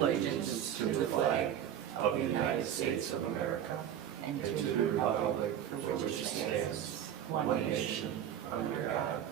allegiance to the flag of the United States of America and to the republic for which it stands, one nation, under God,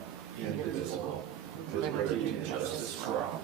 indivisible, with liberty and justice for all.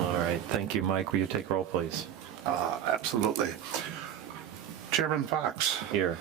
All right, thank you, Mike. Will you take roll, please? Absolutely. Chairman Fox, Here.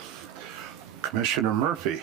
Commissioner Murphy,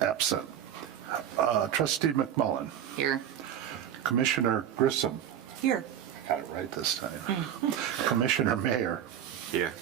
absent. Trustee McMullen, Here. Commissioner Grissom, Here. got it right this time. Commissioner Mayer, Here.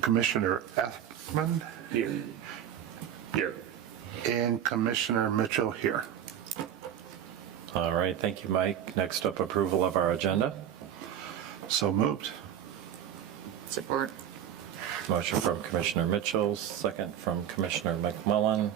Commissioner Ethman, Here. Here. and Commissioner Mitchell here. All right, thank you, Mike. Next up, approval of our agenda. So moved. Support. Motion from Commissioner Mitchell, second from Commissioner McMullen.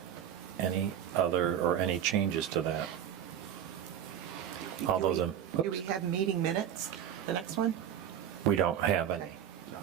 Any other or any changes to that? All those in, Do we have meeting minutes, the next one? we don't have any.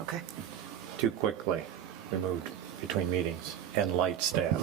Okay. Too quickly. We moved between meetings and light staff.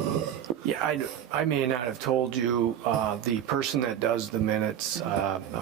Yeah, I may not have told you, the person that does the minutes,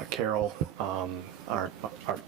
Carol, our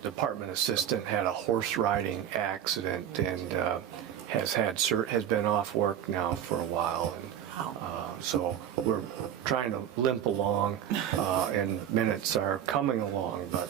department assistant, had a horse riding accident and has been off work now for a while. And so we're trying to limp along, and minutes are coming along, but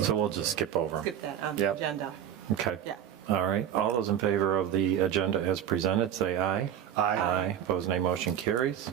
So we'll just skip over 'em. Skip that on the Yep. agenda. Okay. Yeah. All right. All those in favor of the agenda as presented, say aye. Aye. Aye. Opposed, nay. Motion carries.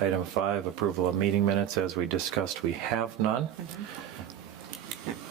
Item 5, approval of meeting minutes. As we discussed, we have none.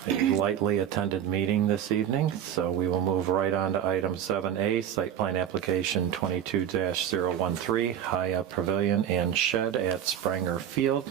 A lightly attended meeting this evening, so we will move right on to item 7A, site plan application 22-013, Haya Pavilion and Shed at Spranger Field.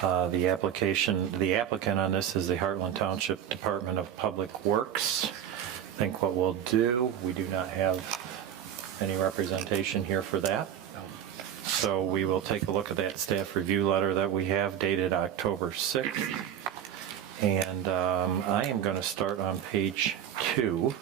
The applicant on this is the Heartland Township Department of Public Works. I think what we'll do, we do not have any representation here for that. So we will take a look at that staff review letter that we have dated October 6th. And I am going to start on page 2,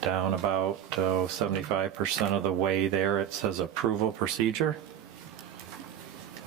down about 75% of the way there. It says approval procedure.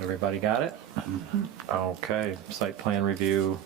Everybody got it? Okay, site plan review,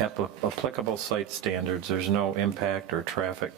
applicable site standards. There's no impact or traffic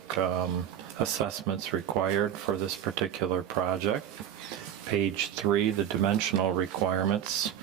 assessments required for this particular project. Page 3, the dimensional requirements.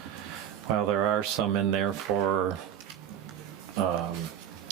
While there are some in there for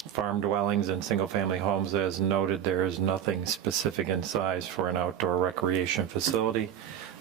farm dwellings and single-family homes, as noted, there is nothing specific in size for an outdoor recreation facility.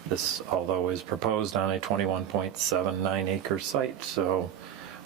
This, although is proposed on a 21.79 acre site, so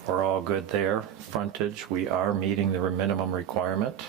we're all good there. Frontage, we are meeting the minimum requirement.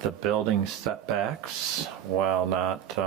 The building setbacks, while not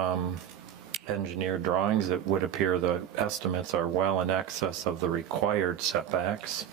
engineered drawings, it would appear the estimates are well in excess of the required setbacks,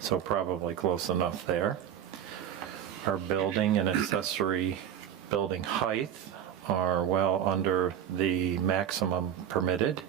so probably close enough there. Our building and accessory building height are well under the maximum permitted.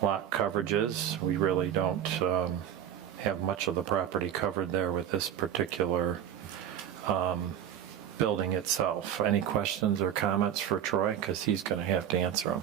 Lot coverages, we really don't have much of the property covered there with this particular building itself. Any questions or comments for Troy? Because he's going to have to answer them.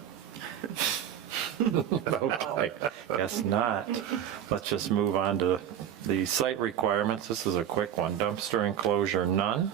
Okay, guess not. Let's just move on to the site requirements. This is a quick one. Dumpster enclosure, none.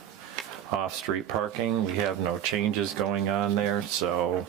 Off-street parking, we have no changes going on there, so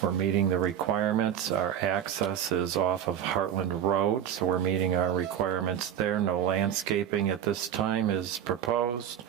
we're meeting the requirements. Our access is off of Heartland Road, so we're meeting our requirements there. No landscaping at this time is proposed.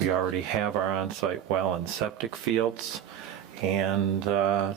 We already have our on-site well and septic fields. And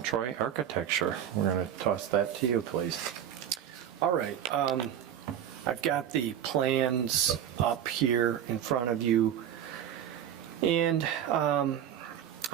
Troy, architecture, we're going to toss that to you, please. all right. I've got the plans up here in front of you. And I'm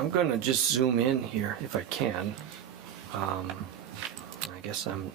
going to just zoom in here if I can. I guess I'm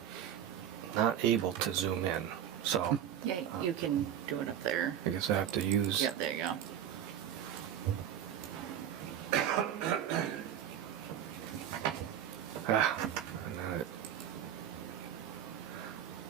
not able to zoom in, so Yeah, you can do it up there. I guess I have to use. Yep, there you go. Not it.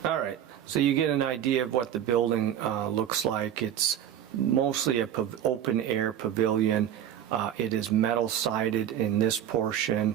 All right, so you get an idea of what the building looks like. It's mostly a open-air pavilion. It is metal sided in this portion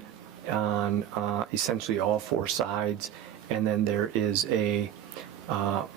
on essentially all four sides, and then there is a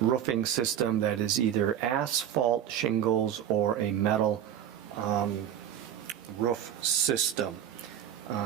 roofing system that is either asphalt shingles or a metal roof system.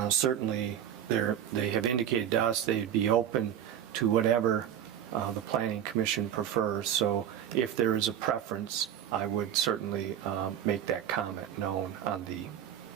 Certainly, they have indicated to us they'd be open to whatever the Planning Commission prefers. So if there is a preference, I would certainly make that comment known on the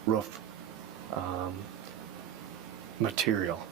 roof material.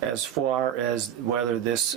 As far as whether this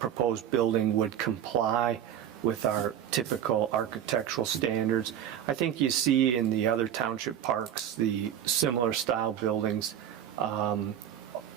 proposed building would comply with our typical architectural standards, I think you see in the other township parks, the similar style buildings,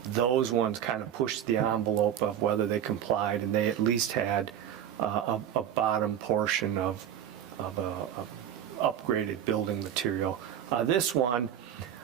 those ones kind of pushed the envelope of whether they complied, and they at least had a bottom portion of a upgraded building material. This one,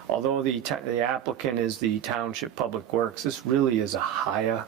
although the applicant is the Township Public Works, this really is a HIA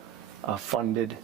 funded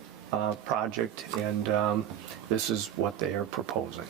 project, and this is what they are proposing.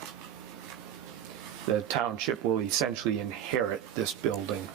The township will essentially inherit this building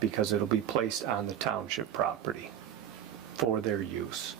because it'll be placed on the township property for their use.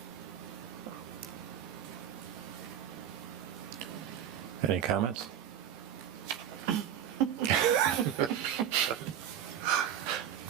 Any comments?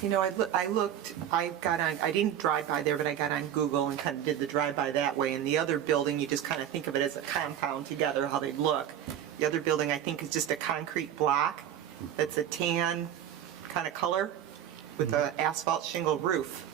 You know, I didn't drive by there, but I got on Google and kind of did the drive-by that way. And the other building, you just kind of think of it as a compound together, how they look. The other building, I think, is just a concrete block that's a tan kind of color with an asphalt shingle roof.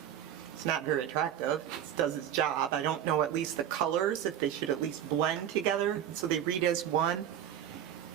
It's not very attractive. It does its job. I don't know at least the colors, if they should at least blend together so they read as one.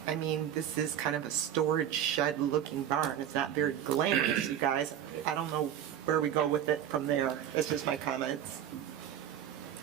I mean, this is kind of a storage shed looking barn. It's not very glamorous, you guys. I don't know where we go with it from there. That's just my comments.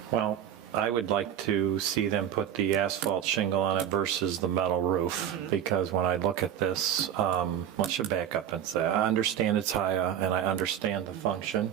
Well, I would like to see them put the asphalt shingle on it versus the metal roof, because when I look at this, let's just back up and say, I understand it's HIA, and I understand the function,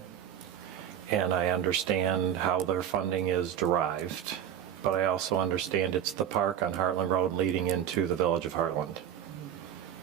and I understand how their funding is derived, but I also understand it's the park on Heartland Road leading into the village of Heartland.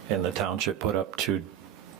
And the township put up 2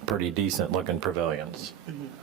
pretty decent looking pavilions.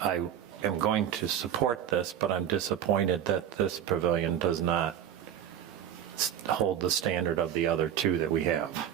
I am going to support this, but I'm disappointed that this pavilion does not hold the standard of the other 2 that we have.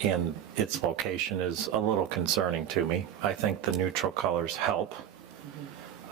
And its location is a little concerning to me. I think the neutral colors help,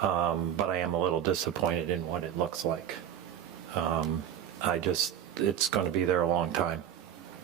but I am a little disappointed in what it looks like. It's going to be there a long time,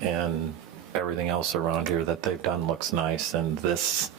and everything else around here that they've done looks nice, and this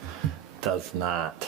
does not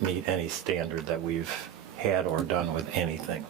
meet any standard that we've had or done with anything.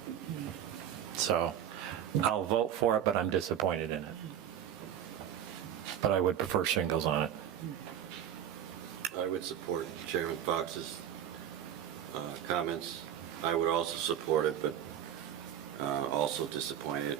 So I'll vote for it, but I'm disappointed in it. But I would prefer shingles on it. I would support Chairman Fox's comments. I would also support it, but also disappointed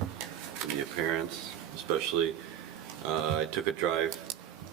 in the appearance, especially I took a drive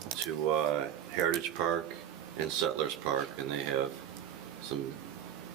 to Heritage Park and Settlers Park, and they have some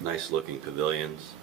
nice looking pavilions.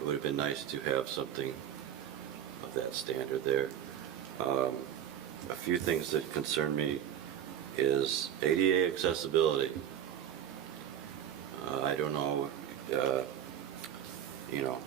It would have been nice to have something of that standard there. A few things that concern me is ADA accessibility. I don't know,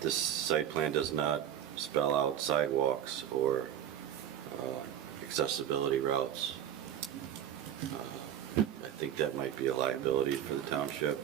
this site plan does not spell out sidewalks or accessibility routes. I think that might be a liability for the township.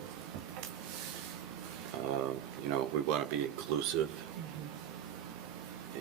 We want to be inclusive,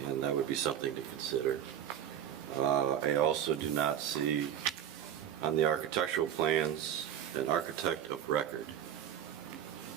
and that would be something to consider. I also do not see on the architectural plans an architect of record.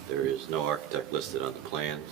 There is no architect listed on the plans.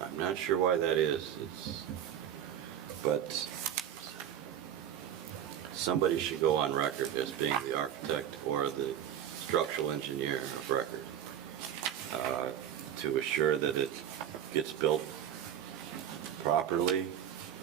I'm not sure why that is. But somebody should go on record as being the architect or the structural engineer of record to assure that it gets built properly.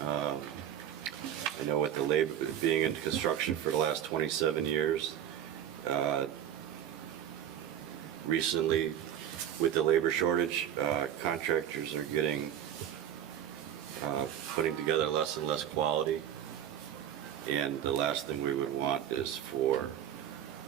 I know with the labor being in construction for the last 27 years, recently with the labor shortage, contractors are putting together less and less quality, and the last thing we would want is for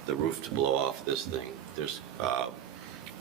the roof to blow off this thing. There's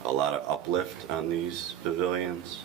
a lot of uplift on these pavilions,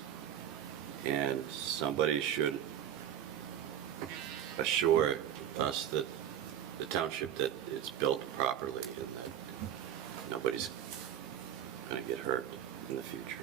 and somebody should assure us that the township that it's built properly and that nobody's going to get hurt in the future.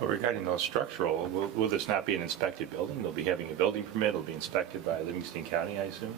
Well, regarding those structural, will this not be an inspected building? They'll be having a building permit, it'll be inspected by Livingston County, I assume?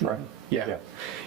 Right. Yeah.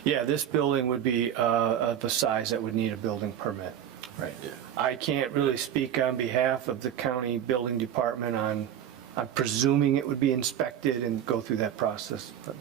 Yeah, this building would be of a size that would need a building permit. Right. Yeah. I can't really speak on behalf of the county building department on, I'm presuming it would be inspected and go through that process, but,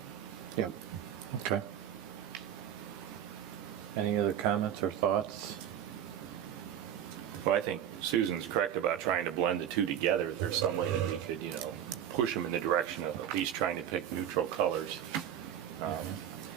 yeah. Okay. Any other comments or thoughts? Well, I think Susan's correct about trying to blend the two together. If there's some way that we could, push them in the direction of at least trying to pick neutral colors.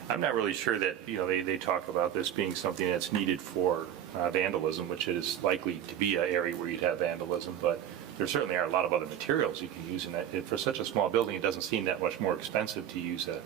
I'm not really sure that, they talk about this being something that's needed for vandalism, which is likely to be an area where you'd have vandalism, but there certainly are a lot of other materials you can use in that. For such a small building, it doesn't seem that much more expensive to use a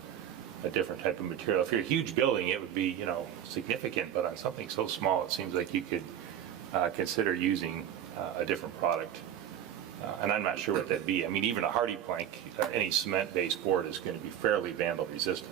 different type of material. If you're a huge building, it would be, significant, but on something so small, it seems like you could consider using a different product. And I'm not sure what that'd be. I mean, even a hardy plank, any cement-based board is going to be fairly vandal resistant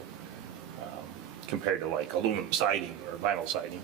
compared to like aluminum siding or vinyl siding,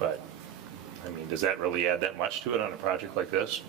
But, I mean, does that really add that much to it on a project like this?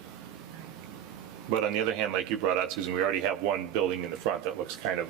But on the other hand, like you brought out, Susan, we already have one building in the front that looks kind of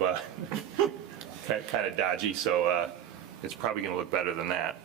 dodgy, so it's probably going to look better than that.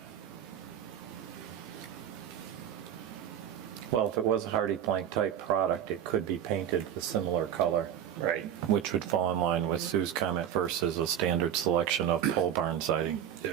Well, if it was a hardy plank type product, it could be painted a similar color, Right. which would fall in line with Sue's comment versus a standard selection of pole barn siding. Yeah,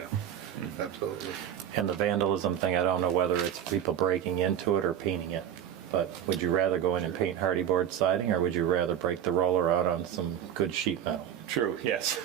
absolutely. And the vandalism thing, I don't know whether it's people breaking into it or painting it. But would you rather go in and paint hardy board siding, or would you rather break the roller out on some good sheet metal? True, yes.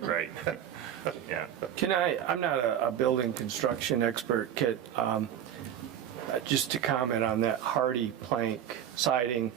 Right. Yeah. I'm not a building construction expert, Kit. Just to comment on that hardy plank siding,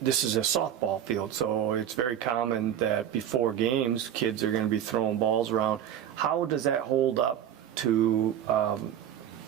this is a softball field, so it's very common that before games, kids are going to be throwing balls around. How does that hold up to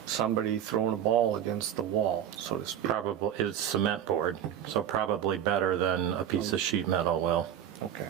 somebody throwing a ball against the wall, so to speak? Probably, it's cement board, so probably better than a piece of sheet metal will. Okay.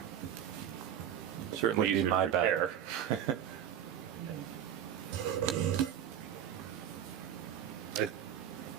Certainly Would be easier to my bet. repair.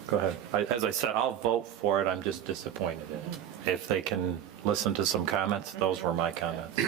Go ahead. As I said, I'll vote for it, I'm just disappointed in it. If they can listen to some comments, those were my comments.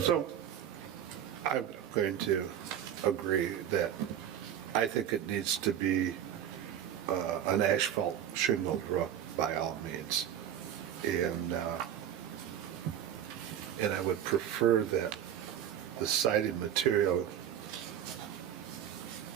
So I'm going to agree that I think it needs to be an asphalt shingled roof by all means. And I would prefer that the siding material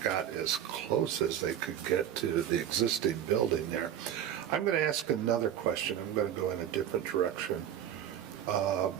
got as close as they could get to the existing building there. I'm going to ask another question. I'm going to go in a different direction. And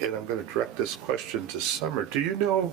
I'm going to direct this question to Summer. Do you know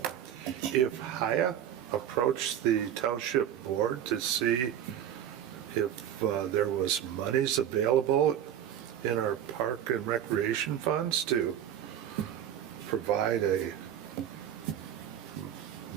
if Haya approached the township board to see if there was monies available in our park and recreation funds to provide a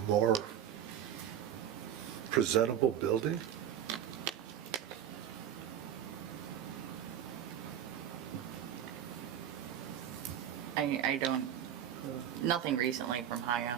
more presentable building? I don't, nothing recently from Haya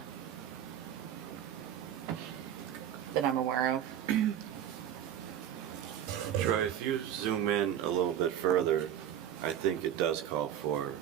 that I'm aware of. Troy, if you zoom in a little bit further, I think it does call for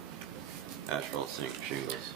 asphalt shingles.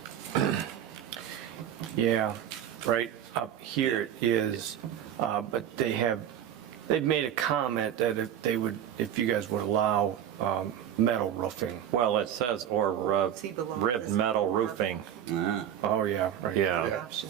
Yeah, right up here it is, but they've made a comment that if you guys would allow metal roofing. Well, it says, or See below ribbed this metal door. roofing. Oh, yeah, right. Yeah. Yeah. Option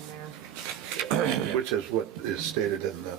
there. Which is what is stated in the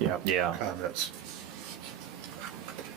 Yeah. Yeah. comments.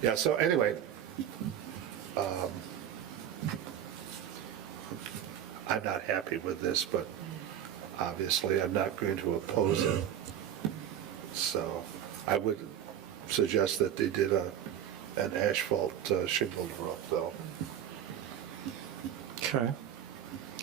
Yeah, so anyway, I'm not happy with this, but obviously I'm not going to oppose it. So I would suggest that they did an asphalt shingled roof, though. Okay.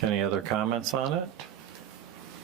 Any other comments on it?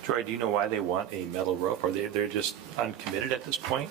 Troy, do you know why they want a metal roof? Or they're just uncommitted at this point?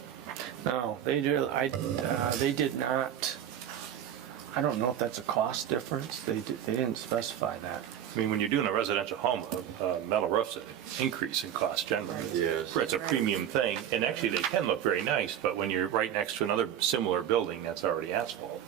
No, they did not, I don't know if that's a cost difference. They didn't specify that. I mean, when you're doing a residential home, metal roof's an increase in cost generally. Yes. It's a premium thing, and actually they can look very nice, but when you're right next to another similar building that's already asphalt,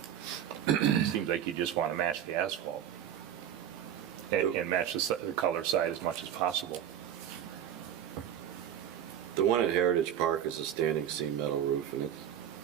it seems like you just want to match the asphalt and match the color side as much as possible. The one at Heritage Park is a standing seam metal roof, and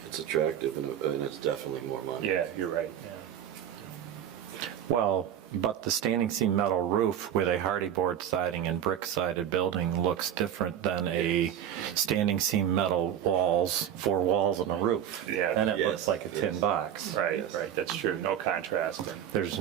it's attractive, and it's definitely more money. Yeah, you're right, yeah. Well, but the standing seam metal roof with a hardy board siding and brick sided building looks different than a standing seam metal walls, 4 walls and a roof. Yeah. And it Yes, looks like a tin yes. box. Right, that's true, no contrast. And There's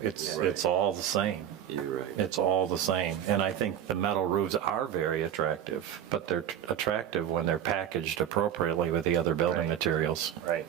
it's all the same. You're right. It's all the same. And I think the metal roofs are very attractive, but they're attractive when they're packaged appropriately with the other building Right. materials. Right.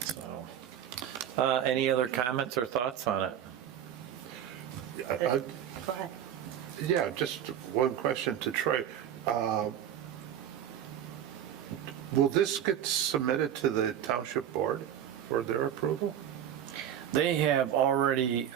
So, any other comments or thoughts on it? Go ahead. Yeah, just one question to Troy. Will this get submitted to the township board for their approval? They have already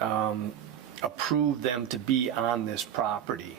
approved them to be on this property.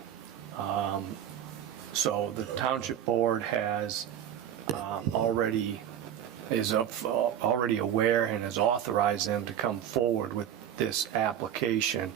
So the township board has already aware and has authorized them to come forward with this application.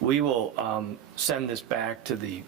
We will send this back to the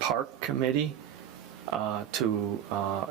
park committee to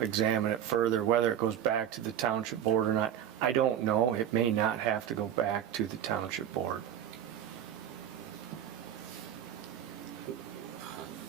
examine it further. Whether it goes back to the township board or not, I don't know. It may not have to go back to the township board.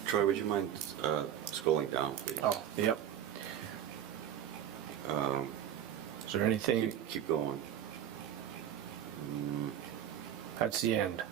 Troy, would you mind scrolling down, please? Oh, yep. Is there anything, Keep going. that's the end.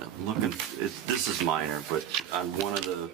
I'm looking, this is minor, but on one of the,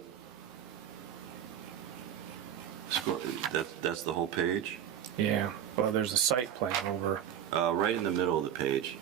that's the whole page? Yeah, well, there's a site plan over, Right in the middle of the page,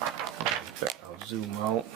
I'll zoom out.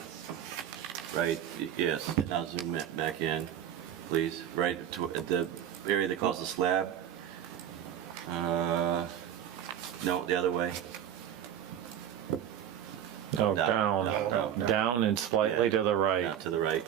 right, yes, now zoom it back in, please, right to at the area they call the slab. No, the other way. Oh, Down, down, down. down and slightly to the right. Down to the right.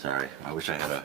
Sorry, I wish I had a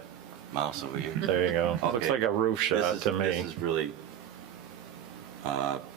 mouse over here. There you go. Looks Okay. like a roof shot to me. This is really,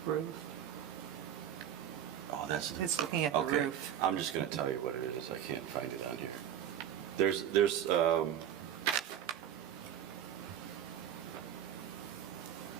Roof. oh, that's. It's looking at the Okay, roof. I'm just gonna tell you what it is, I can't find it on here. There's,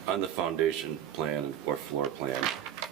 on the foundation plan or floor plan,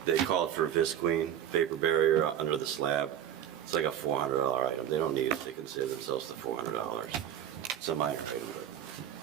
they call it for a visqueen, vapor barrier under the slab. It's like a $400 item, they don't need it, they can save themselves the $400. It's a minor item, but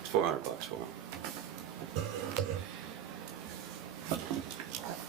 it's $400 for them.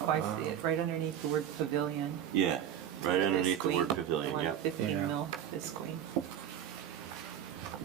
Oh, I see it, right underneath the word pavilion. Yeah, right underneath the word Visqueen. pavilion, One yep. 15 Yeah. mil visqueen.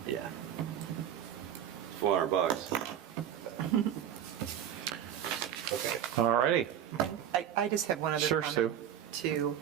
Yeah. $400. Okay. All righty. I just have one other Sure, comment Sue. too.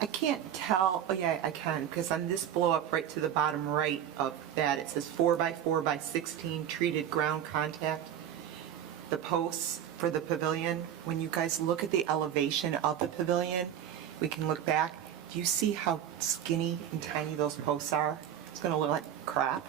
I can't tell, oh yeah, I can, because on this blow up right to the bottom right of that, it says 4x4x16 treated ground contact. The posts for the pavilion, when you guys look at the elevation of the pavilion, we can look back. Do you see how skinny and tiny those posts are? It's gonna look like crap.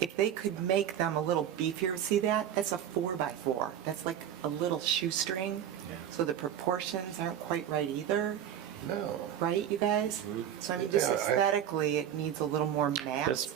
If they could make them a little beefier, see that? That's a 4x4. That's like a little shoestring. So the proportions aren't quite right either, No. right, you guys? So I mean, just Yeah, aesthetically, it needs a little more This, mass.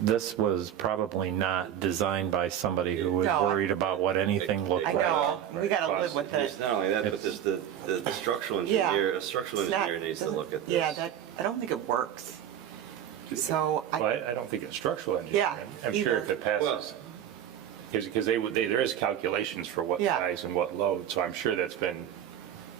this was probably not designed by somebody who was No. worried about what anything looked I like. know, we gotta live with it. It's not only that, but there's the structural Yeah. engineer, a structural It's not- engineer needs to look at this. Yeah, I don't think it works. So Well, I, I don't think it's structural engineering. Yeah, I'm sure either. if it passes, because there is calculations for what Yeah. size and what load, so I'm sure that's been,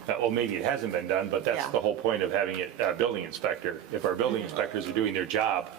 well, maybe it hasn't been done, but that's Yeah. the whole point of having it, building inspector. If our building inspectors are doing their job,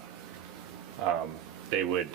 they would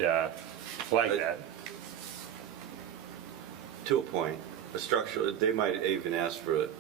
flag that. To a point. A structural, they might even ask for it.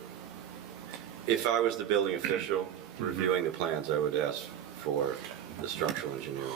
If I was the building official reviewing the plans, I would ask for the structural engineering.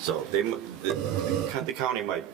So the county might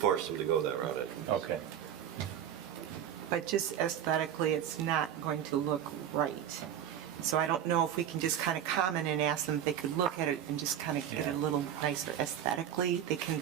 force them to go that route. I think. Okay. But just aesthetically, it's not going to look right. So I don't know if we can just kind of comment and ask them if they could look at it and just kind of get it a little nicer aesthetically. They can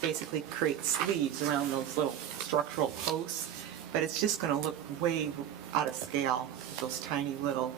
basically create sleeves around those little structural posts, but it's just going to look way out of scale with those tiny little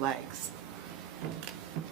legs.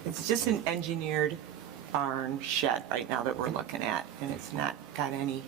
It's just an engineered barn shed right now that we're looking at, and it's not got any,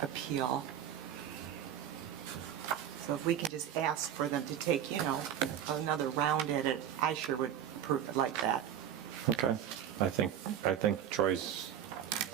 appeal. So if we can just ask for them to take, another round at it, I sure would approve it like that. Okay. I think Troy's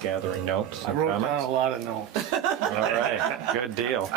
gathering notes I and wrote down a comments. lot of notes. All right, good deal.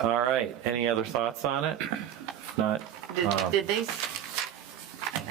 All right, any other thoughts on it? If not, Did they,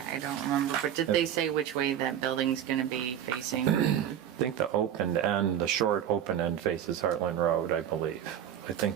I don't remember, but did they say which way that building's gonna be facing? I think the open end, the short open end faces Heartland Road, I believe. I think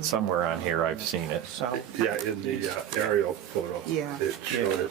somewhere on here I've seen it. So, Yeah, in the aerial photo. Yeah. It showed it.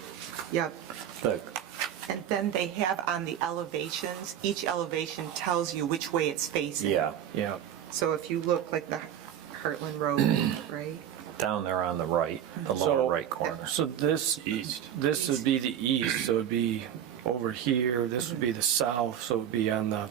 Yep. The- And then they have on the elevations, each elevation tells you which way it's facing. Yeah, yeah. So if you look like the Heartland Road, right? down there on the right, the So- lower right corner. So this would be the east, so it'd be over here, this would be the south, so it'd be on the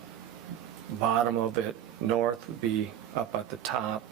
bottom of it. North would be up at the top.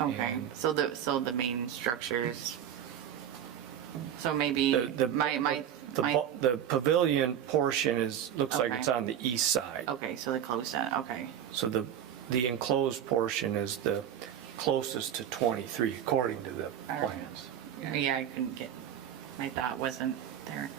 Okay, And- so the main structures, so maybe, The the pavilion portion looks like it's Okay. on the east side. okay, so the closed end, okay. So the enclosed portion is the closest to 23, according to the All right. plans. Yeah, I couldn't get, my thought wasn't there.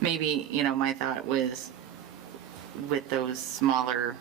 Maybe, my thought was with those smaller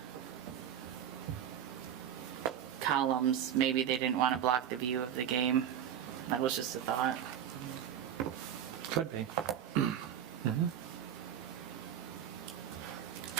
columns, maybe they didn't want to block the view of the game. That was just a thought. Could be.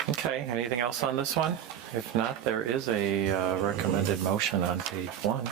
Okay, anything else on this one? If not, there is a recommended motion on page 1.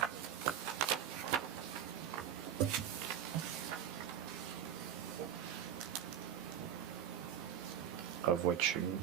Of which you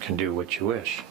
can do what you wish.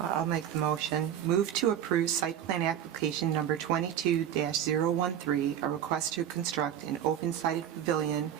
I'll make the motion. Move to approve site plan application number 22-013, a request to construct an open-sided pavilion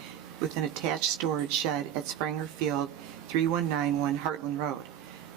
with an attached storage shed at Springer Field, 3191 Heartland Road.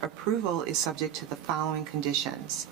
Approval is subject to the following conditions.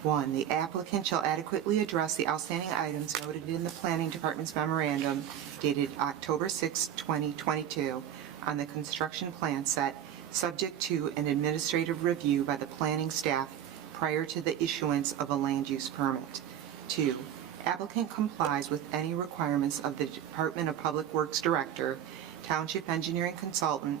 1, the applicant shall adequately address the outstanding items noted in the Planning Department's memorandum dated October 6, 2022, on the construction plan set, subject to an administrative review by the planning staff prior to the issuance of a land use permit. 2, applicant complies with any requirements of the Department of Public Works Director, Township Engineering Consultant,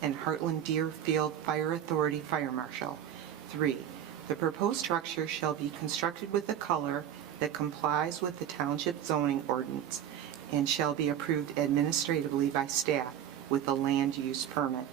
and Heartland Deerfield Fire Authority Fire Marshal. 3, the proposed structure shall be constructed with a color that complies with the township zoning ordinance and shall be approved administratively by staff with a land use permit.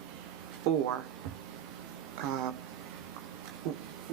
4,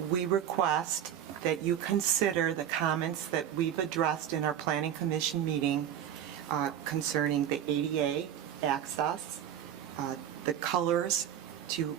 we request that you consider the comments that we've addressed in our Planning Commission meeting concerning the ADA access, the colors to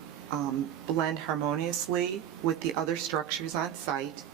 blend harmoniously with the other structures on site,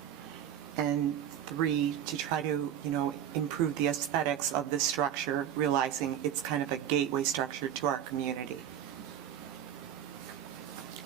and 3, to try to, improve the aesthetics of this structure, realizing it's kind of a gateway structure to our community.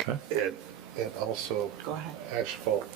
Okay. And also Go ahead. asphalt.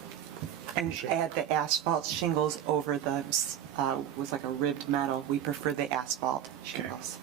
And add the asphalt shingles over the, was like a ribbed metal. We prefer the asphalt shingles.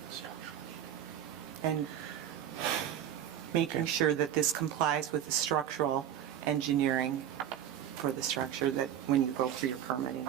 And making sure that this complies with the structural engineering for the structure that when you go through your permitting.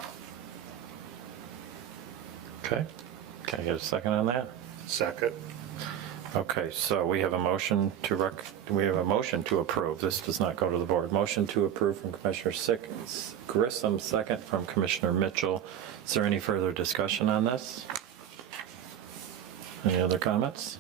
Okay. Can I get a second on that? Second. Okay, so we have a motion we have a motion to approve. This does not go to the board. Motion to approve from Commissioner Grissom, second from Commissioner Mitchell. Is there any further discussion on this? Any other comments?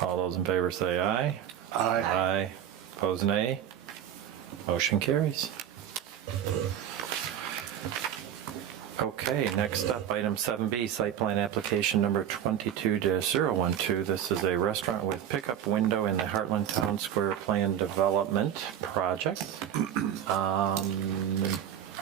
All those in favor say aye. Aye. Aye. Opposed, nay. Motion carries. Okay, next up, item 7B, site plan application number 22-012. This is a restaurant with pickup window in the Heartland Town Square Plan Development Project. Are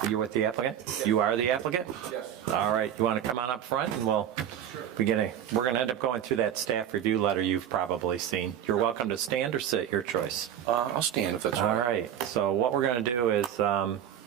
you with the applicant? You are the applicant? Yes. All right, you want to come on up front and we're going to end up going through that staff review letter you've probably seen. You're welcome to stand or sit, your choice. I'll stand if that's all All right. right, so what we're going to do is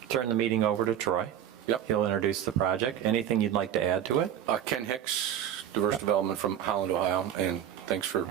turn the meeting over to Troy. Yep. He'll introduce the project. Anything you'd like to add to it? Ken Hicks, Diverse Development from Holland, Ohio, and thanks for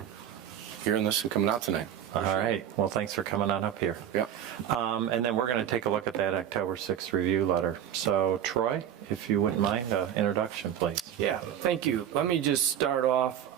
hearing this and coming out tonight. All right, well, thanks for coming on up here. Yep. And then we're going to take a look at that October 6th review letter. So Troy, if you wouldn't mind, introduction, please. Yeah, thank you. Let me just start off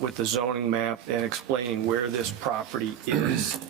with the zoning map and explaining where this property is.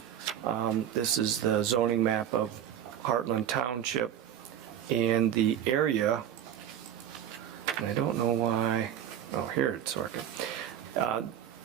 This is the zoning map of Heartland Township, and the area, and I don't know why, oh, here it's working.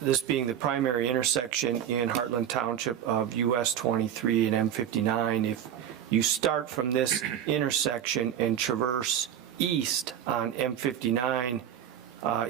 This being the primary intersection in Heartland Township of US 23 and M59. If you start from this intersection and traverse east on M59,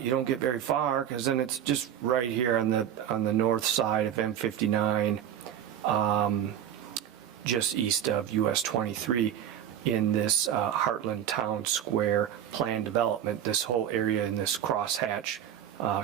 you don't get very far, because then it's just right here on the north side of M59, just east of US 23. In this Heartland Town Square plan development. This whole area in this crosshatch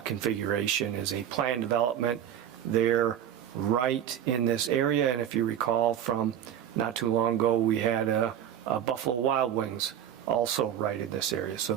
configuration is a plan development. They're right in this area, and if you recall from not too long ago, we had a Buffalo Wild Wings also right in this area. So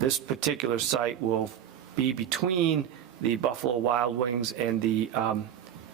this particular site will be between the Buffalo Wild Wings and the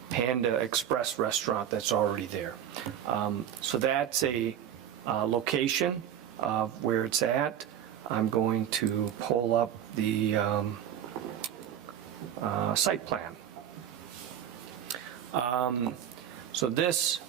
Panda Express restaurant that's already there. So that's a location of where it's at. I'm going to pull up the site plan. So this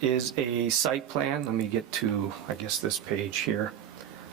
is a site plan. Let me get to, I guess, this page here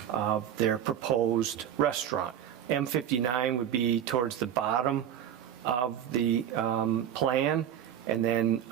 of their proposed restaurant. M59 would be towards the bottom of the plan, and then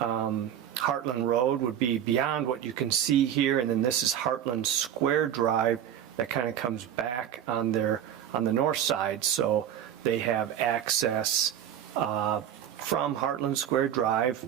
Heartland Road would be beyond what you can see here, and then this is Heartland Square Drive that kind of comes back on the north side, so they have access from Heartland Square Drive,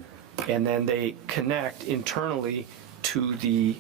and then they connect internally to the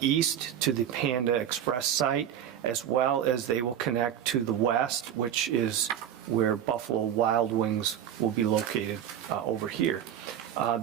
east to the Panda Express site, as well as they will connect to the west, which is where Buffalo Wild Wings will be located over here.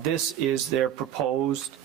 This is their proposed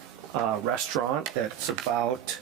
restaurant that's about,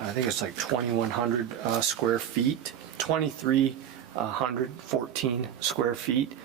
I think it's like 2,100 square feet, 2,314 square feet.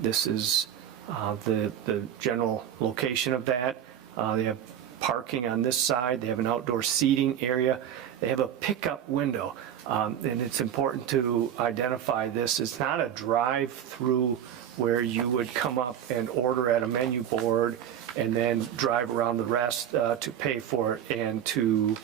This is the general location of that. They have parking on this side. They have an outdoor seating area. They have a pickup window. And it's important to identify this. It's not a drive-through where you would come up and order at a menu board and then drive around the rest to pay for it and to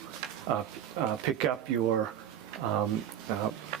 pick up your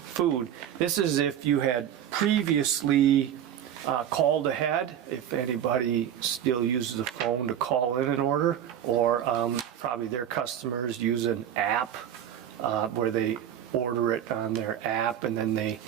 food. This is if you had previously called ahead, if anybody still uses a phone to call in an order, or probably their customers use an app where they order it on their app and then they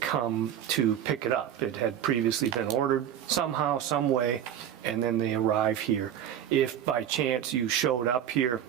come to pick it up. It had previously been ordered somehow, some way, and then they arrive here. If by chance you showed up here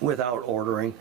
without ordering,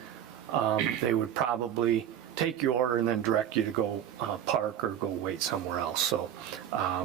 they would probably take your order and then direct you to go park or go wait somewhere else. So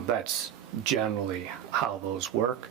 that's generally how those work.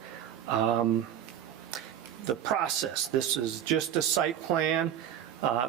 The process, this is just a site plan.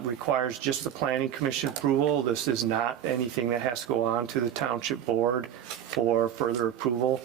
Requires just the Planning Commission approval. This is not anything that has to go on to the Township Board for further approval.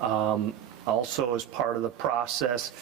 Also, as part of the process,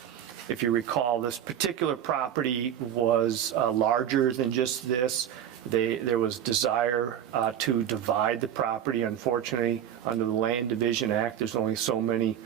if you recall, this particular property was larger than just this. There was desire to divide the property. Unfortunately, under the Land Division Act, there's only so many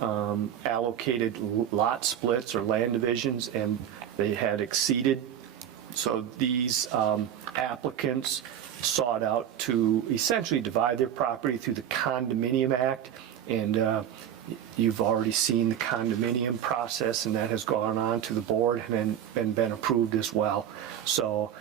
allocated lot splits or land divisions, and they had exceeded. So these applicants sought out to essentially divide their property through the Condominium Act, and you've already seen the condominium process, and that has gone on to the board and been approved as well. So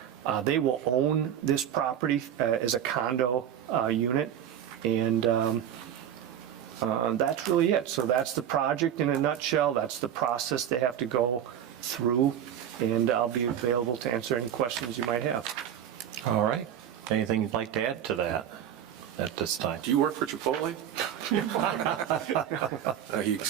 they will own this property as a condo unit, and that's really it. So that's the project in a nutshell. That's the process they have to go through, and I'll be available to answer any questions you might have. All right. Anything you'd like to add to that at this time? Do you work for Chipotle?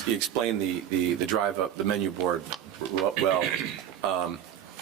He explained the drive up, the menu board well.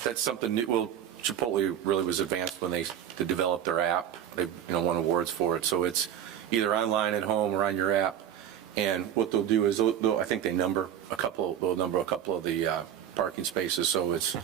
That's something new. Well, Chipotle really was advanced when they developed their app. They won awards for it. So it's either online at home or on your app. And what they'll do is I think they'll number a couple of the parking spaces. So it's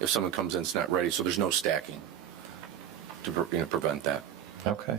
if someone comes in, it's not ready. So there's no stacking to prevent that. Okay.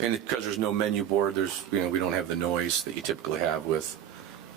And because there's no menu board, we don't have the noise that you typically have with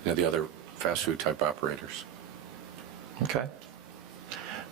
the other fast food type operators. Okay.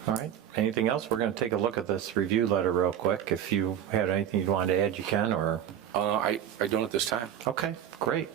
All right. Anything else? We're going to take a look at this review letter real quick. If you had anything you wanted to add, you can, or? I don't at this time. Okay, great.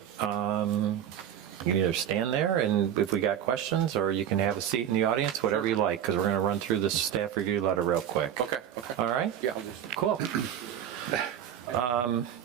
You can either stand there and if we got questions, or you can have a seat in the audience, whatever you like, because we're going to run through this staff review letter real quick. Okay. All right? Yeah. Cool.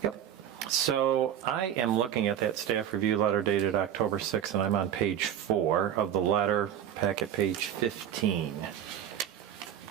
Yep. So I am looking at that staff review letter dated October 6th, and I'm on page 4 of the letter, packet page 15.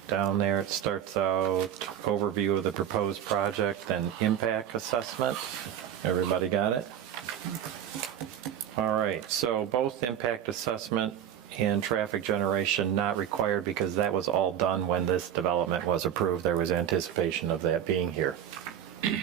Down there, it starts out overview of the proposed project and impact assessment. Everybody got it? All right, so both impact assessment and traffic generation not required because that was all done when this development was approved. There was anticipation of that being here.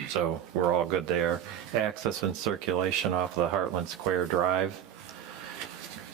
So we're all good there. Access and circulation off the Heartland Square Drive.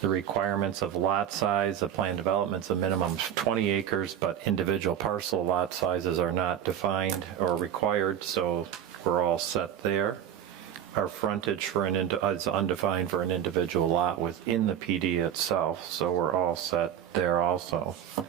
The requirements of lot size, the planned development's a minimum of 20 acres, but individual parcel lot sizes are not defined or required, so we're all set there. Our frontage is undefined for an individual lot within the PD itself, so we're all set there also. On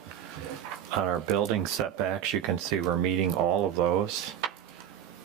our building setbacks, you can see we're meeting all of those.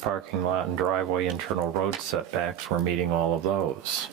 Parking lot and driveway internal road setbacks, we're meeting all of those.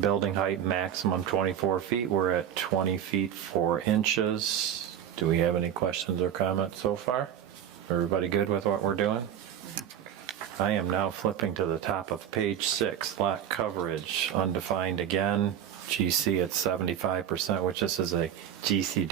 Building height maximum 24 feet, we're at 20 feet 4 inches. Do we have any questions or comments so far? Everybody good with what we're doing? I am now flipping to the top of page 6, lot coverage, undefined again, GC at 75%, which this is a GC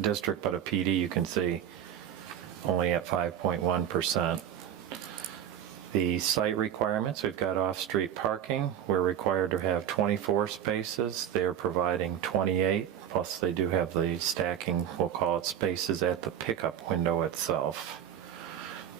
district, but a PD you can see only at 5.1%. The site requirements, we've got off-street parking. We're required to have 24 spaces. They're providing 28, plus they do have the stacking, we'll call it spaces at the pickup window itself.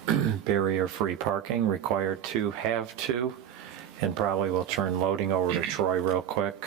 Barrier-free parking, required to have 2, and probably we'll turn loading over to Troy real quick.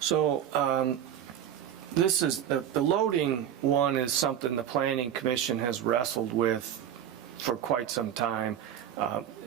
So this is, the loading one is something the Planning Commission has wrestled with for quite some time.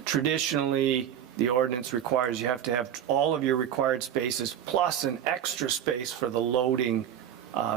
Traditionally, the ordinance requires you have to have all of your required spaces plus an extra space for the loading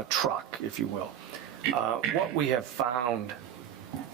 truck, if you will. What we have found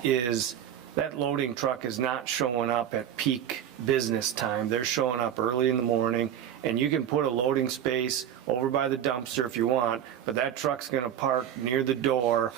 is that loading truck is not showing up at peak business time. They're showing up early in the morning, and you can put a loading space over by the dumpster if you want, but that truck's going to park near the door,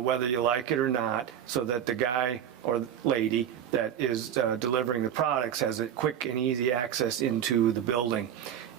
whether you like it or not, so that the guy or lady that is delivering the products has a quick and easy access into the building.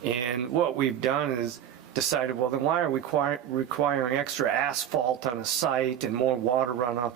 And what we've done is decided, well, then why are we requiring extra asphalt on a site and more water runoff?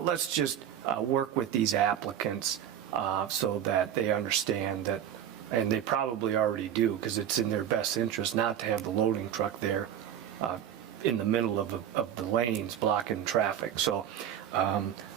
Let's just work with these applicants so that they understand that, and they probably already do, because it's in their best interest not to have the loading truck there in the middle of the lanes blocking traffic. So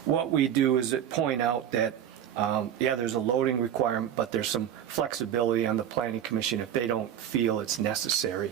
what we do is point out that, yeah, there's a loading requirement, but there's some flexibility on the Planning Commission. If they don't feel it's necessary,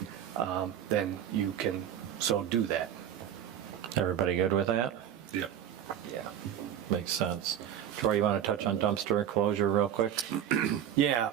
then you can so do that. Everybody good with that? Yeah. Makes sense. Troy, you want to touch on dumpster enclosure real quick? Yeah,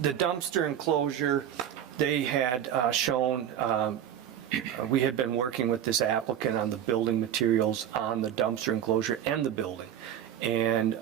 the dumpster enclosure, they had shown, we had been working with this applicant on the building materials on the dumpster enclosure and the building. And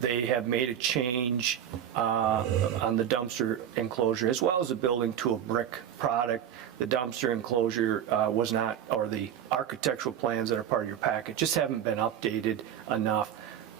they have made a change on the dumpster enclosure as well as the building to a brick product. The dumpster enclosure was not, or the architectural plans that are part of your packet just haven't been updated enough.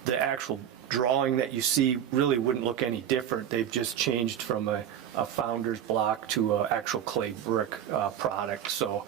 The actual drawing that you see really wouldn't look any different. They've just changed from a founder's block to an actual clay brick product. So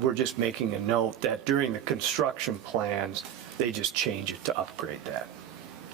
we're just making a note that during the construction plans, they just change it to upgrade that.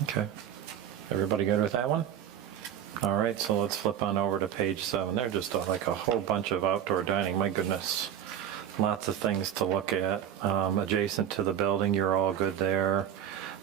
Okay. Everybody good with that one? All right, so let's flip on over to page 7. They're just like a whole bunch of outdoor dining, my goodness. Lots of things to look at. Adjacent to the building, you're all good there.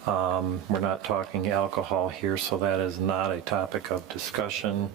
We're not talking alcohol here, so that is not a topic of discussion.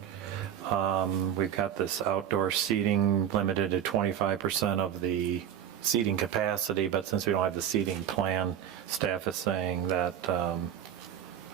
We've got this outdoor seating limited to 25% of the seating capacity, but since we don't have the seating plan, staff is saying that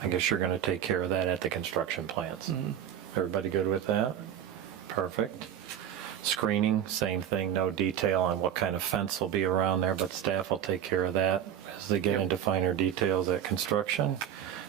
I guess you're going to take care of that at the construction plans. Everybody good with that? Perfect. Screening, same thing, no detail on what kind of fence will be around there, but staff will take care of that as they get into finer details at construction.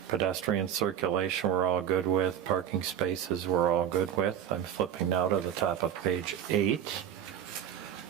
Pedestrian circulation, we're all good with. Parking spaces, we're all good with. I'm flipping now to the top of page 8.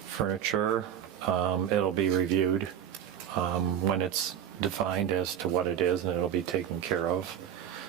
Furniture, it'll be reviewed when it's defined as to what it is, and it'll be taken care of.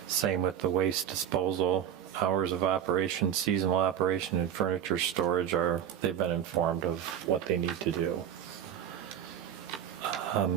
Same with the waste disposal. Hours of operation, seasonal operation, and furniture storage they've been informed of what they need to do.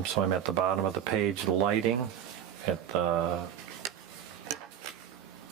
So I'm at the bottom of the page, lighting.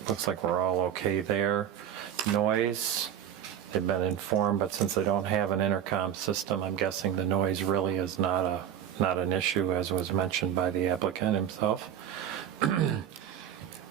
Looks like we're all okay there. Noise, they've been informed, but since they don't have an intercom system, I'm guessing the noise really is not an issue, as was mentioned by the applicant himself.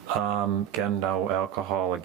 Again, no alcohol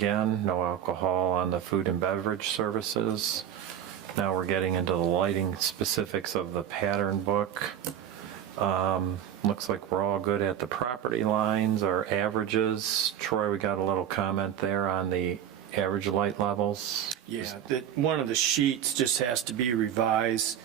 no alcohol on the food and beverage services. Now we're getting into the lighting specifics of the pattern book. Looks like we're all good at the property lines, our averages. Troy, we got a little comment there on the average light levels. Yeah, one of the sheets just has to be revised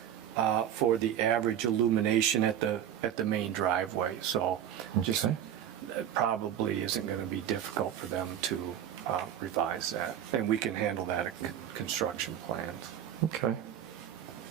for the average illumination at the main driveway. So just Okay. it probably isn't going to be difficult for them to revise that. And we can handle that at construction plans. Okay.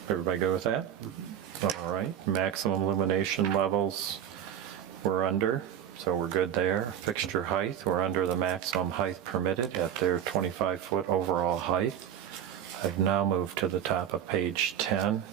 Everybody go with that? All right. Maximum illumination levels, we're under, so we're good there. Fixture height, we're under the maximum height permitted at their 25-foot overall height. I've now moved to the top of page 10.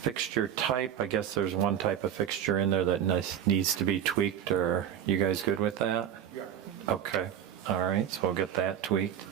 Fixture type, I guess there's one type of fixture in there that needs to be tweaked. Are you guys good with that? Yeah. Okay. All right, so we'll get that tweaked.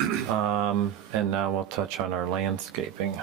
And now we'll touch on our landscaping.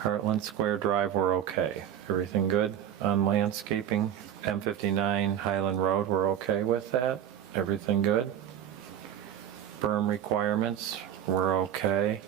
Heartland Square Drive, we're okay. Everything good on landscaping? M59 Highland Road, we're okay with that? Everything good? Berm requirements, we're okay.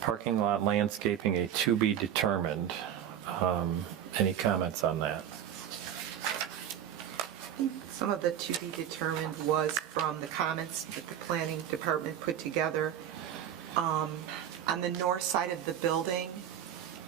Parking lot landscaping, a to be determined. Any comments on that? Some of the to be determined was from the comments that the planning department put together. On the north side of the building,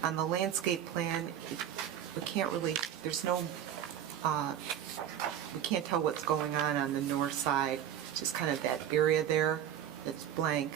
on the landscape plan, we can't really, there's no, we can't tell what's going on the north side, just kind of that area there that's blank.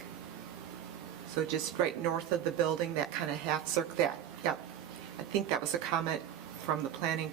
So just right north of the building, that kind of half circle, yep. I think that was a comment from the planning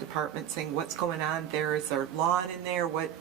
department saying, what's going on there? Is there lawn in there? What's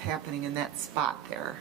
happening in that spot there?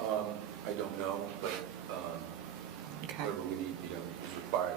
I don't know, but Okay. whatever we need, is required.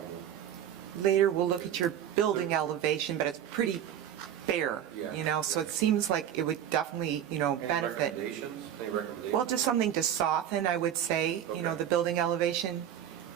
Later, we'll look at your building elevation, but it's pretty bare, Yeah. so it seems like it would definitely, benefit. Any recommendations? Well, just something to soften, I would say, Okay. the building elevation.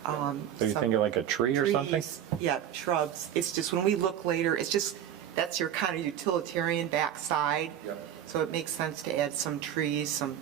So you some thinking like a tree or something? trees, yeah, shrubs. It's just, when we look later, it's just, that's your kind of utilitarian backside. Yep. So it makes sense to add some trees, some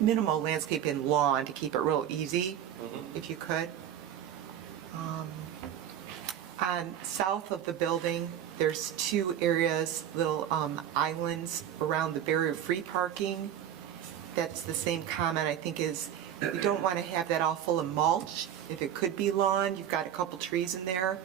minimal landscape and lawn to keep it real easy, if you could. On south of the building, there's 2 areas, little islands around the barrier-free parking. That's the same comment, I think, is you don't want to have that all full of mulch. If it could be lawn, you've got a couple trees in there.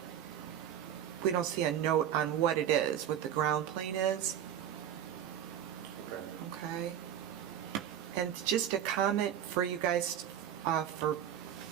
We don't see a note on what it is, what the ground plane is. Okay. And just a comment for you guys for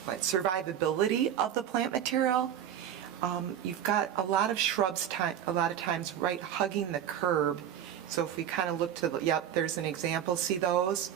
survivability of the plant material. You've got a lot of shrubs a lot of times right hugging the curb. So if we kind of look to the, yep, there's an example, see those?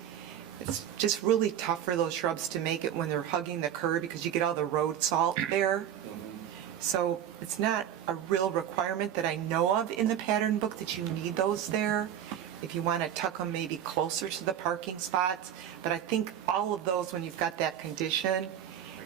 It's just really tough for those shrubs to make it when they're hugging the curb because you get all the road salt there. So it's not a real requirement that I know of in the pattern book that you need those there. If you want to tuck them maybe closer to the parking spots. But I think all of those, when you've got that condition,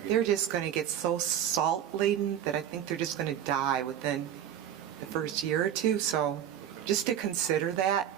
they're just going to get so salt laden that I think they're just going to die within the first year or two. So just to consider that.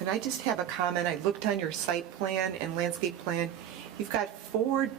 And I just have a comment. I looked on your site plan and landscape plan. You've got 4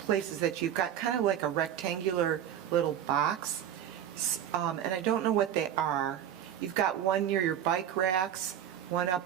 places that you've got kind of like a rectangular little box. And I don't know what they are. You've got one near your bike racks, one up,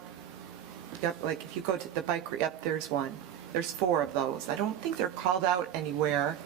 yep, like if you go to the bike, yep, there's one. There's 4 of those. I don't think they're called out anywhere.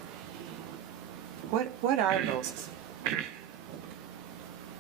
What are those? Do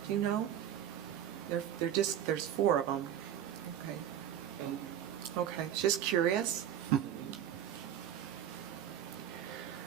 you know? They're just, there's 4 of them. Okay. Okay, just curious.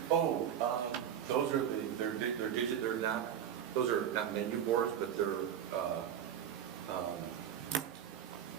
Oh, those are they're not, those are not menu boards, but they're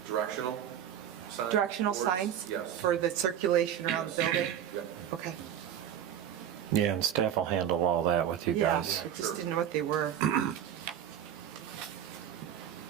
directional signs? Directional boards? signs? Yes. For the circulation around the building? Yeah. Okay. Yeah, and staff will handle all that with you Yeah, guys. I just didn't know what they were.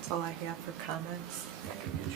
That's all I have for comments. I can get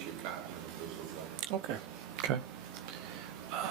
you a copy of those. Okay. Okay.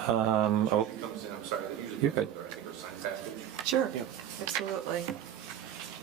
Usually comes in, I'm sorry, that usually You're comes good. in, I think, or sign package. Sure, Yep. absolutely.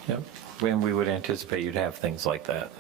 Yep, and we would anticipate you'd have things like that.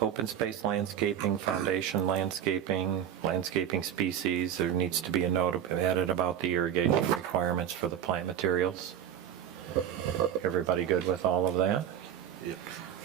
Open space landscaping, foundation landscaping, landscaping species, there needs to be a note added about the irrigation requirements for the plant materials. Everybody good with all of that? Yep.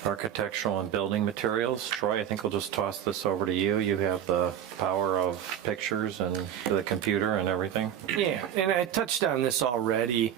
Architectural and building materials, Troy, I think we'll just toss this over to you. You have the power of pictures and the computer and everything. Yeah, and I touched on this already.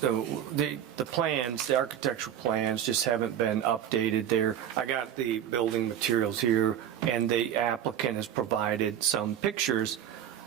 The plans, the architectural plans just haven't been updated there. I got the building materials here, and the applicant has provided some pictures.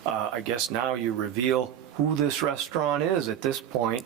I guess now you reveal who this restaurant is at this point.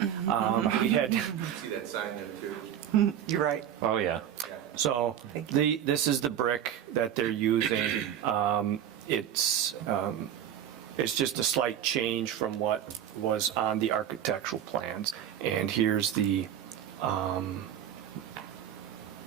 We had, See that sign there too? You're right. Oh, yeah. so Thank this is the brick that they're using. It's just a slight change from what was on the architectural plans. And here's the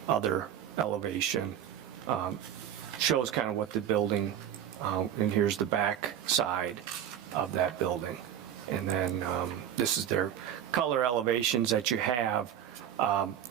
other elevation. Shows kind of what the building, and here's the back side of that building. And then this is their color elevations that you have.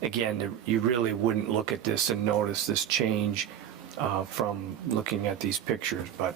Again, you really wouldn't look at this and notice this change from looking at these pictures, but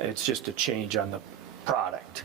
it's just a change on the product.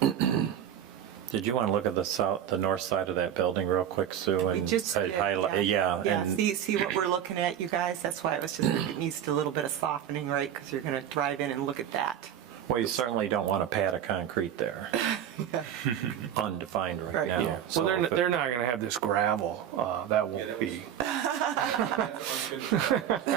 Did you want to look at the north side of that building real quick, Sue? We and just did, highlight, yeah. Yeah, and- see what we're looking at, you guys? That's why it was just, it needs a little bit of softening, right? Because you're going to drive in and look at that. Well, you certainly don't want a pad of concrete there. Undefined right Right. now. Yeah, So well, if it- they're not going to have this gravel. That won't be.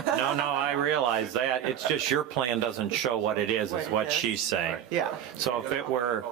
No, I realize that. It's just your plan doesn't show what it is What it what is. she's saying. Yeah. So if it were,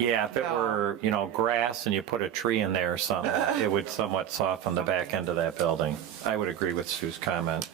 if it were, grass and you put a tree in there or something, it would somewhat soften the back end of that building. I would agree with Sue's comment.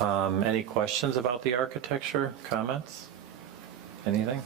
Any questions about the architecture, comments? Anything?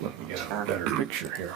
Let me get a better picture here.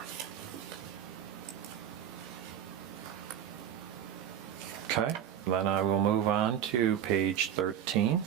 Okay, then I will move on to page 13.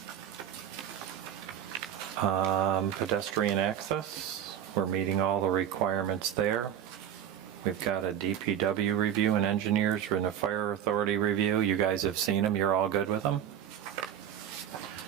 Pedestrian access, we're meeting all the requirements there. We've got a DPW review and engineers and a fire authority review. You guys have seen them, you're all good with them?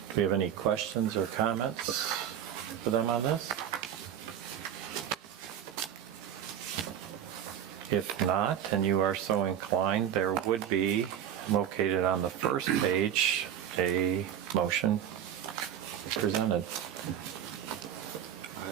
Do we have any questions or comments? for them on this? If not, and you are so inclined, there would be located on the first page a motion presented.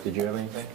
Did you have anything?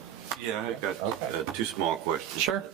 Yeah, I've got Okay. two small questions. Sure.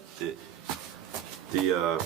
The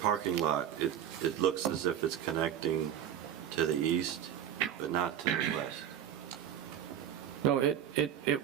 parking lot, it looks as if it's connecting to the east, but not to the west. No, it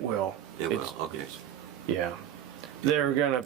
will. It It's- will, okay. Yeah. They're gonna,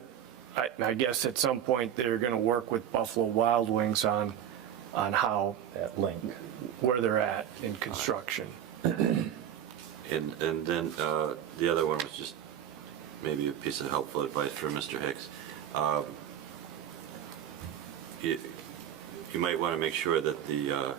I guess at some point, they're gonna work with Buffalo Wild Wings on how, That link. where they're at in construction. And then the other one was just maybe a piece of helpful advice for Mr. Hicks. You might want to make sure that the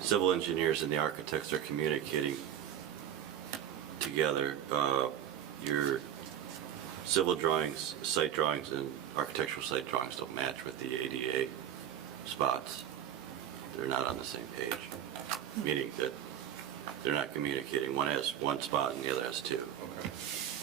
civil engineers and the architects are communicating together. Your civil drawings, site drawings, and architectural site drawings don't match with the ADA spots. They're not on the same page, meaning that they're not communicating. One has one spot and the other has two.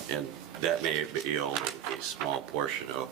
And that may be only a small portion of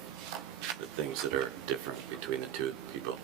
the things that are different between the two people.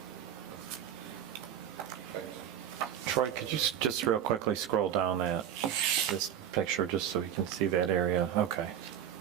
Troy, could you just real quickly scroll down this picture just so we can see that area? Okay.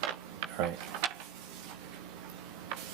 All right.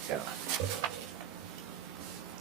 Yeah.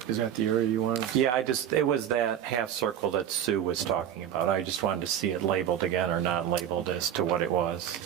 Is that the area you wanted? Yeah, it was that half circle that Sue was talking about. I just wanted to see it labeled again or not labeled as to what it was,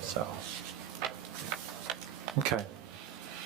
so. Okay,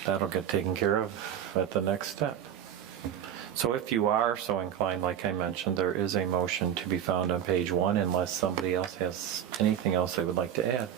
that'll get taken care of at the next step. So if you are so inclined, like I mentioned, there is a motion to be found on page 1 unless somebody else has anything else they would like to add.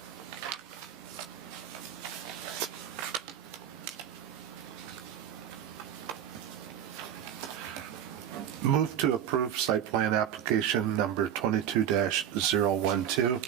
Move to approve site plan application number 22-012.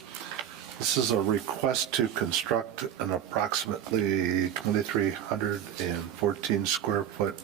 This is a request to construct an approximately 2,314 square foot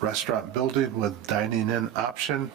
restaurant building with dining-in option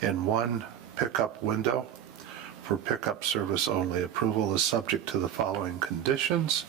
and one pickup window for pickup service only. Approval is subject to the following conditions.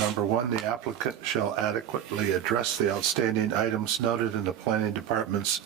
Number 1, the applicant shall adequately address the outstanding items noted in the planning department's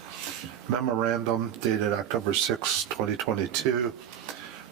memorandum dated October 6, 2022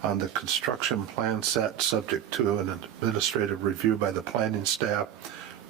on the construction plan set subject to an administrative review by the planning staff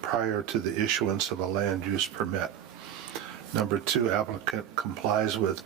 prior to the issuance of a land use permit. Number 2, applicant complies with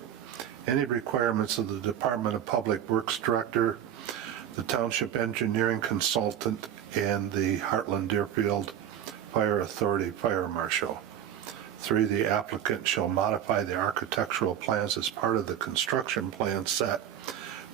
any requirements of the Department of Public Works Director, the Township Engineering Consultant, and the Heartland Deerfield Fire Authority Fire Marshal. 3, the applicant shall modify the architectural plans as part of the construction plan set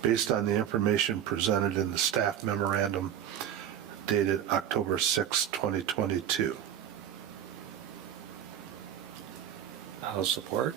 based on the information presented in the staff memorandum dated October 6, 2022. I'll support.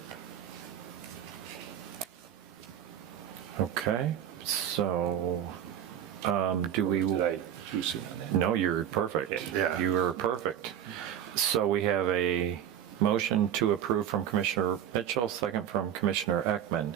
Okay, so do we? Did I too soon on that? No, you're perfect. Yeah. You are perfect. So we have a motion to approve from Commissioner Mitchell, second from Commissioner Ekman.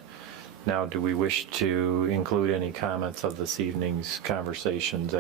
Now, do we wish to include any comments of this evening's conversations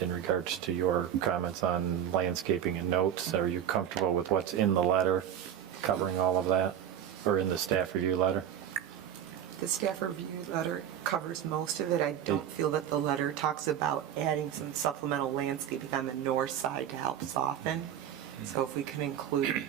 in regards to your comments on landscaping and notes? Are you comfortable with what's in the letter, covering all of that, or in the staff review letter? The staff review letter covers most of it. I don't feel that the letter talks about adding some supplemental landscaping on the north side to help soften. So if we can include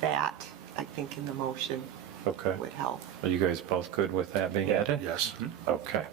that, I think in the motion Okay. would help. Are you guys both good with that being added? Yes. Okay.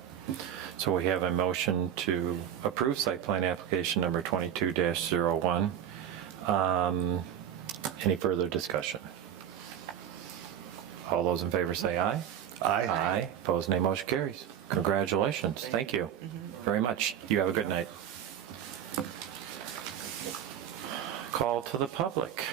So we have a motion to approve site plan application number 22-01. Any further discussion? All those in favor say aye. Aye. Aye. Opposed, nay. Motion carries. Congratulations. Thank you very much. You have a good night. Call to the public.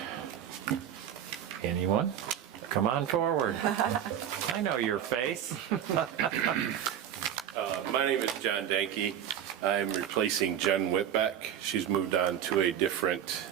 Anyone? Come on forward. I know your face. My name is John Danke. I'm replacing Jen Whitbeck. She's moved on to a different,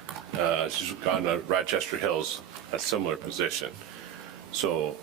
she's gone to Rochester Hills, a similar position. So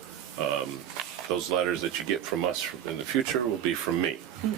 those letters that you get from us in the future will be from me.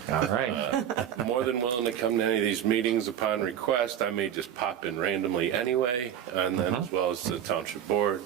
All right. More than willing to come to any of these meetings upon request. I may just pop in randomly anyway, and then as well as the township board.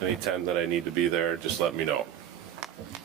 Anytime that I need to be there, just let me know.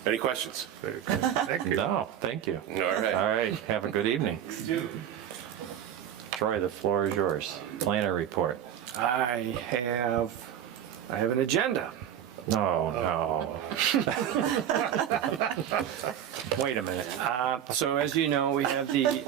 Any questions? Very good. Thank you. No, thank you. All right. All right, have a good evening. Troy, the floor is yours. Planner report. I have an agenda. No, no. Wait a minute. So as you know, we have the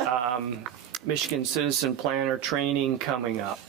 Michigan Citizen Planner training coming up,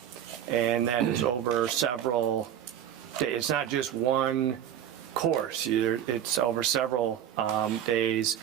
and that is over several days. It's not just one course, it's over several days.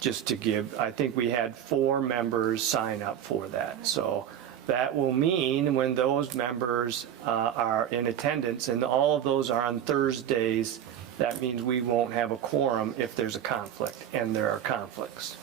Just to give, I think we had 4 members sign up for that. So that will mean when those members are in attendance, and all of those are on Thursdays, that means we won't have a quorum if there's a conflict, and there are conflicts.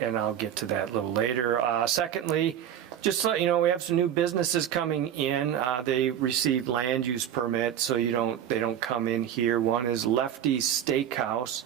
And I'll get to that a little later. Secondly, just to let you know, we have some new businesses coming in. They received land use permits, so they don't come in here. One is Lefty's Steakhouse.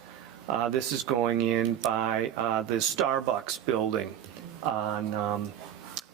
This is going in by the Starbucks building on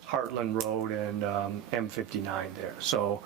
Heartland Road and M59 there. So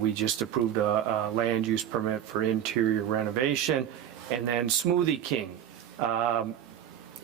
we just approved a land use permit for interior renovation. And then Smoothie King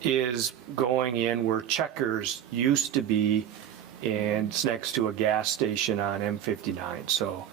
is going in where Checkers used to be, and it's next to a gas station on M59. So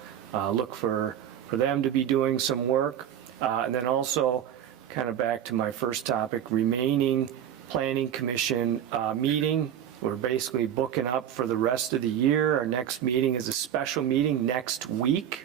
look for them to be doing some work. And then also, kind of back to my first topic, remaining Planning Commission meeting. We're basically booking up for the rest of the year. Our next meeting is a special meeting next week.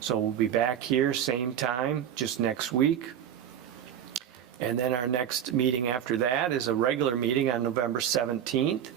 So we'll be back here, same time, just next week. And then our next meeting after that is a regular meeting on November 17th.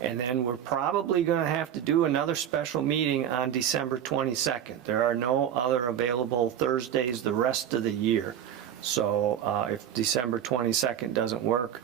And then we're probably going to have to do another special meeting on December 22nd. There are no other available Thursdays the rest of the year. So if December 22nd doesn't work,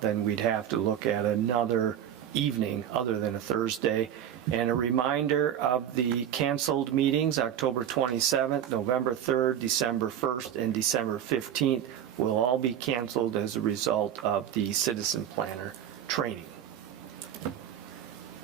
then we'd have to look at another evening other than a Thursday. And a reminder of the canceled meetings, October 27th, November 3rd, December 1st, and December 15th will all be canceled as a result of the Citizen Planner training.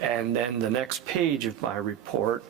And then the next page of my report,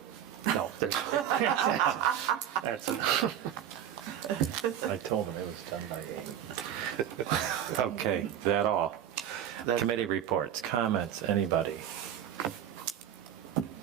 no, there's, that's enough. I told him it was done by 8. Okay, is that all? Committee reports, comments, anybody?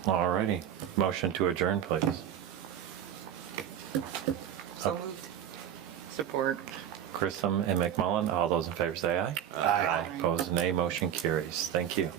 All righty, motion to adjourn, please. So moved. Support. Grissom and McMullen, all those in favor say aye. Aye. Opposed, nay, motion carries. Thank you.